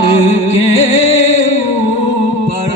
गार के ऊपर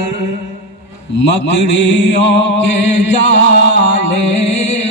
मकड़ियों के जाले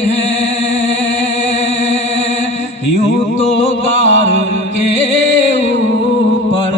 हैं, यूं तो गार के ऊपर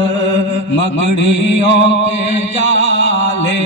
मकड़ियों के जाले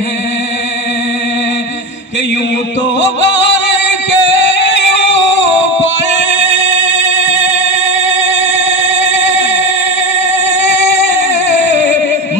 हैं, कि यूं तो गार के ऊपर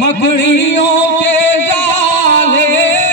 मकड़ियों के जाले हैं,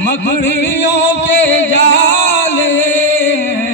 मकड़ियों के जाले हैं।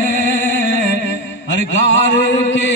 हर गार के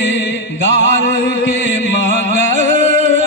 मगर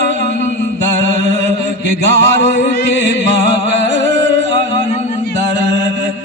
अंदर, के गार के मगर अंदर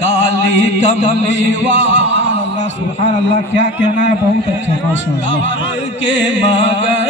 काली कमली वाला। सुभान अल्लाह, क्या कहना है, बहुत अच्छा माशाअल्लाह। गार के मगर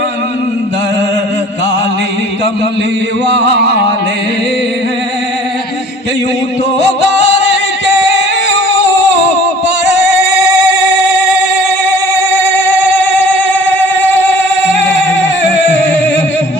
अंदर काली कमली वाले हैं, कि यूं तो गार के ऊपर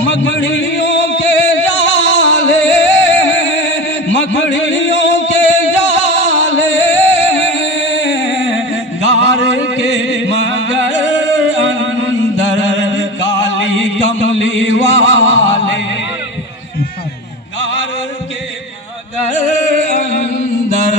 मकड़ियों के जाले हैं, मकड़ियों के जाले हैं। गार के मगर अंदर काली कमली वाले, गार के मगर अंदर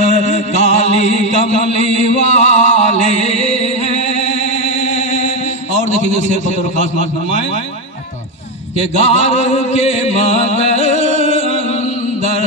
काली कमली वाले हैं। और देखिए शेर पर खास बात फरमाए कि गार के मगर अंदर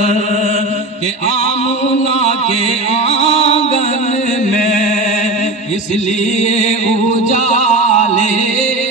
के आमुना के आंगन में इसलिए उजाले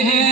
हैं,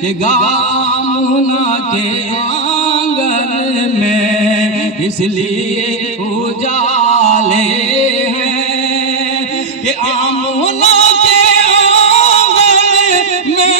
कि आमुना के आंगन में इसलिए उजाले हैं, कि आमुना के आंगन में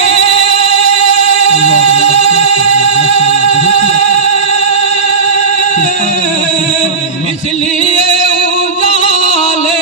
इसलिए उजाले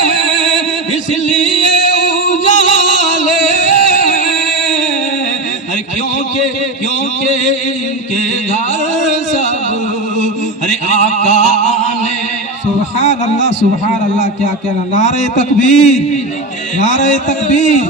हैं, इसलिए उजाले हैं। अरे क्योंकि इनके घर सब अरे आका आने। सुभान अल्लाह, सुभान अल्लाह, क्या कहना। नारे तकबीर, नारे तकबीर।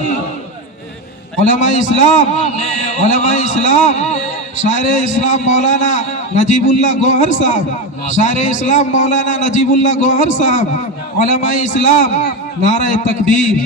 उलमा इस्लाम, उलमा इस्लाम, शायर इस्लाम मौलाना नजीबुल्लाह गौहर साहब, शायर इस्लाम मौलाना नजीबुल्लाह गौहर साहब, उलमा इस्लाम, नारे तकबीर।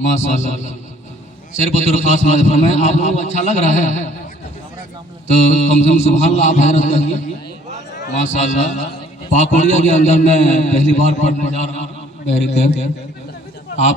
माशाअल्लाह। शेर बतौर खास बात फरमाए, आपको अच्छा लग रहा है तो कम से कम सुभान अल्लाह आप हैरत कहिए। माशाअल्लाह। पाकोड़िया के अंदर मैं पहली बार पढ़ने जा रहा हूँ। आप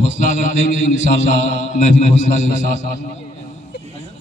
हौसला अगर देंगे इंशाअल्लाह मैं भी हौसला के साथ।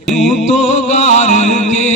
यूं तो गार के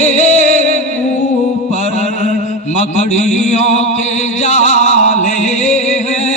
ऊपर मकड़ियों के जाले हैं,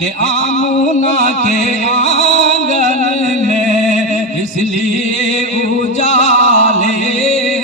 कि आमुना के आंगन में इसलिए उजाले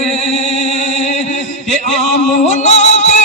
हैं, कि आमुना के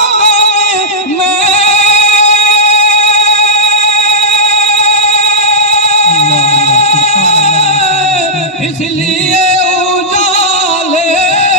आंगन में इसलिए उजाले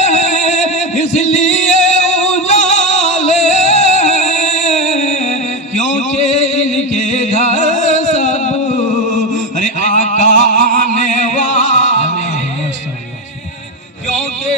हैं, इसलिए उजाले हैं। क्योंकि इनके घर सब अरे आका आने वाले, क्योंकि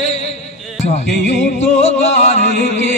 यूं तो गार के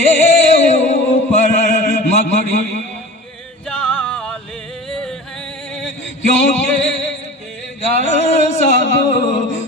ऊपर मकड़ी जाले हैं, क्योंकि घर सब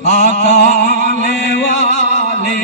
आका आने वाले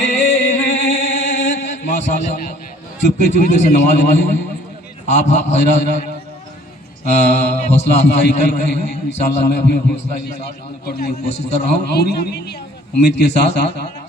हैं। माशाअल्लाह। चुपके चुपके से नमाज पढ़े, आप हजरत हौसला अफजाई कर रहे हैं। इंशाअल्लाह मैं भी हौसला के साथ पढ़ने की कोशिश कर रहा हूँ पूरी उम्मीद के साथ।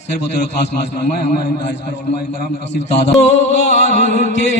सिर्फ बतौर खास बात फरमाए, हमारे दाइश पर उलमा इकराम का सिर्फ तादाद के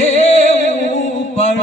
ऊपर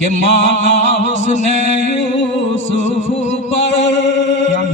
के माना हुस्न यूसुफ पर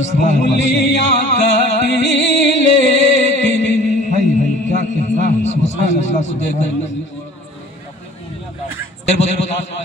उंगलियां कटी लेकिन क्या कहना है। सुभान अल्लाह,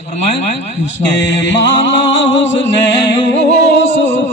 फरमाए के माना हुस्न यूसुफ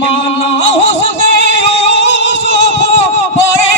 माना हुस्न यूसुफ परे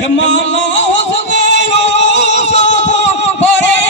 कि माना हुस्न यूसुफ परे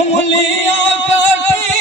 उंगलियां कटी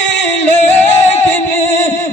लेकिन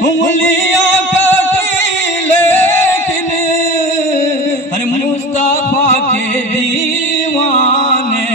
उंगलियां कटी लेकिन अरे मुस्तफा के दीवाने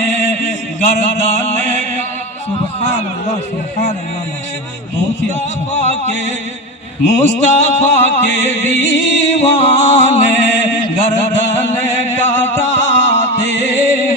गर्दन सुभान अल्लाह माशाअल्लाह, बहुत ही अच्छा। मुस्तफा के दीवाने गर्दन काटाते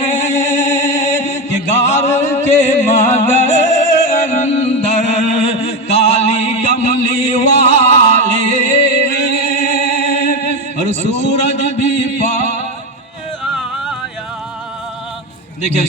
हैं कि गार के मगर अंदर काली कमली वाले हैं और सूरज भी आया। देखिए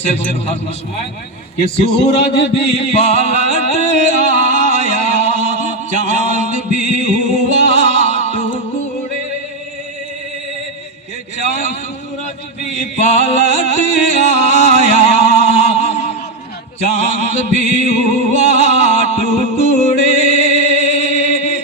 कि सूरज भी पलट आया, चांद भी हुआ टुकड़े कि चांद सूरज भी पलट आया, चांद भी हुआ टुकड़े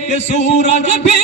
कि सूरज भी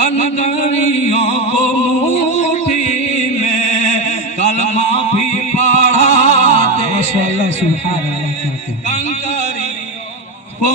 कंकरियों को मुट्ठी में कलमा भी पढ़ाते माशाअल्लाह सुभान अल्लाह। कंकरियों को